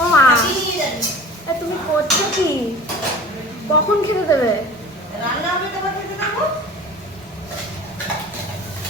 ও মা, তুমি করছো কি? কখন খেতে দেবে? রান্না হবে তোমার খেতে দেবো।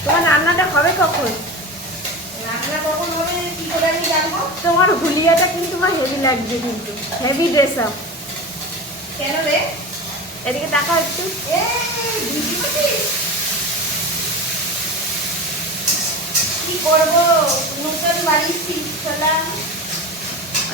তোমার রান্নাটা হবে কখন? রান্না কখন হবে কি করে আমি জানবো? তোমার হুলিয়াটা কিন্তু আমার হেভি লাগছে, কিন্তু হেভি ড্রেস আপ। কেন রে? এদিকে তাকাও একটু। কি করবো, নতুন বাড়ি শিখলাম।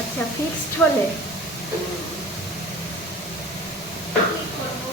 আচ্ছা, ফিক্সড হলে কি করবো,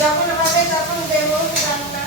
যখন হবে তখন দেবো রান্না।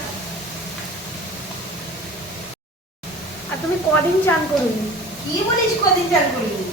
আর তুমি কদিন চান করুনি? কি বলিস কদিন চান করিনি?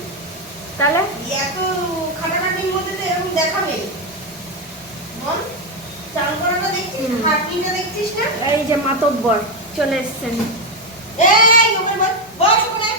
তাহলে এত খাটাখাটির মধ্যে তো এরকম দেখাবে মন? চান করাটা দেখছিস, খাটনিটা দেখছিস না? এই যে মাতব্বর চলে এসছেন। এই লোকের বস ওখানে,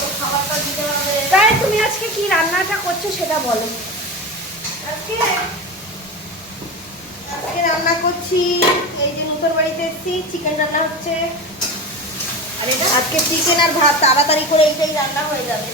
ওর খাবারটা দিতে হবে। তাই তুমি আজকে কি রান্নাটা করছো সেটা বলো। আজকে আজকে রান্না করছি, এই যে নতুন বাড়িতে এসেছি, চিকেন রান্না হচ্ছে। আর এটা আজকে চিকেন আর ভাত, তাড়াতাড়ি করে এইটাই রান্না হয়ে যাবে।